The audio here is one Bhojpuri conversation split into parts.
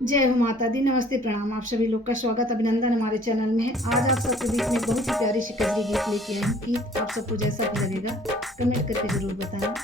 जय हो माता दी। नमस्ते, प्रणाम। आप सभी लोग का स्वागत, अभिनंदन हमारे चैनल में है। आज आप सबके बीच में बहुत ही प्यारी सी कजरी गीत लेके आई हूँ। गीत आप सबको जैसा भी लगेगा कमेंट करके जरूर बताना।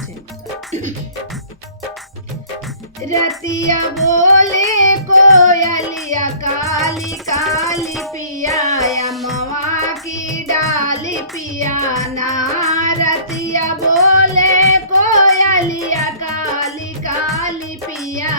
जय माता। रतिया बोले कोयलिया काली काली पिया अम्मा की डाली पिया ना। रतिया बोले कोयलिया काली काली पिया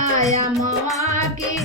अम्मा की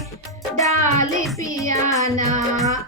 डाली पिया ना।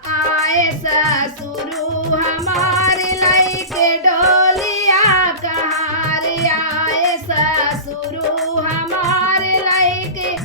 आए ससुरु हमारे लइके डोलिया कहारे। आए ससुरु हमारे लइके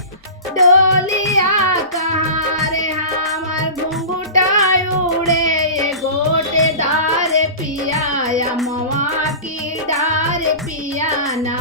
डोलिया कहारे। हमर घुंघुटा उड़े ये गोटेदार पिया अम्मा की डार पिया ना।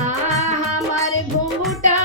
हमर घुंघुटा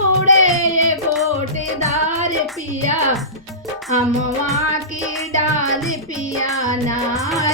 उड़े ये गोटेदार पिया अम्मा की डाल पिया ना।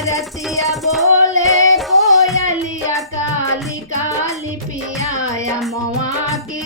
रतिया बोले कोयलिया काली काली पिया अम्मा की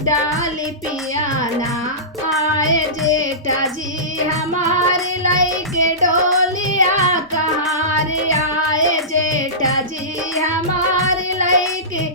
डाल पिया ना। आए जेठा जी हमारे लइके डोलिया कहारे। आए जेठा जी हमारे लइके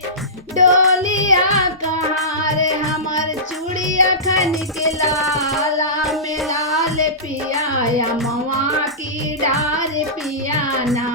डोलिया कहारे। हमर चूड़िया खन के लाला में लाल पिया अम्मा की डार पिया ना।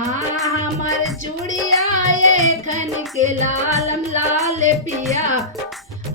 हमर चूड़िया ये खन के लाल लाल पिया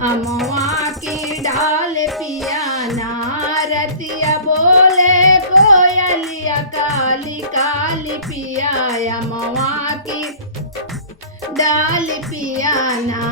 अम्मा की डाल पिया ना। रतिया बोले कोयलिया काली काली पिया अम्मा की डाल पिया ना।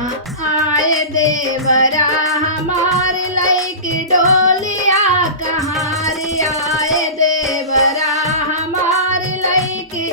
आए देवरा हमारे लइके डोलिया कहारे। आए देवरा हमारे लइके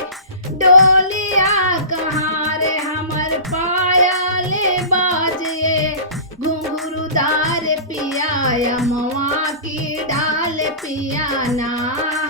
डोलिया कहारे। हमर पायले बाजे घुंघरूदार पिया अम्मा की डाल पिया ना।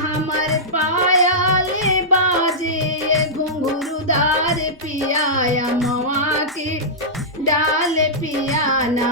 हमर पायले बाजे घुंघरूदार पिया अम्मा की डाल पिया ना।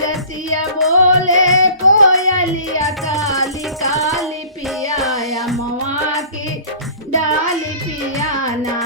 रतिया बोले कोयलिया काली काली पिया अम्मा की डाल पिया ना।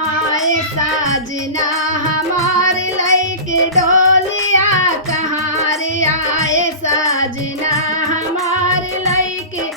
आए साजना हमारे लइके डोलिया कहारे। आए साजना हमारे लइके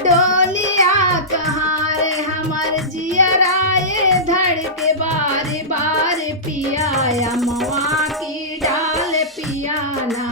डोलिया कहारे। हमर जियराए धड़ के बार बार पिया अम्मा की डाल पिया ना।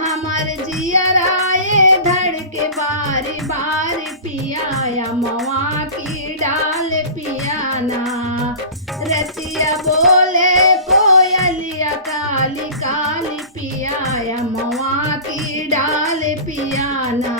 हमर जियराए धड़ के बार बार पिया अम्मा की डाल पिया ना। रतिया बोले कोयलिया काली काली पिया अम्मा की डाल पिया ना।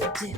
जय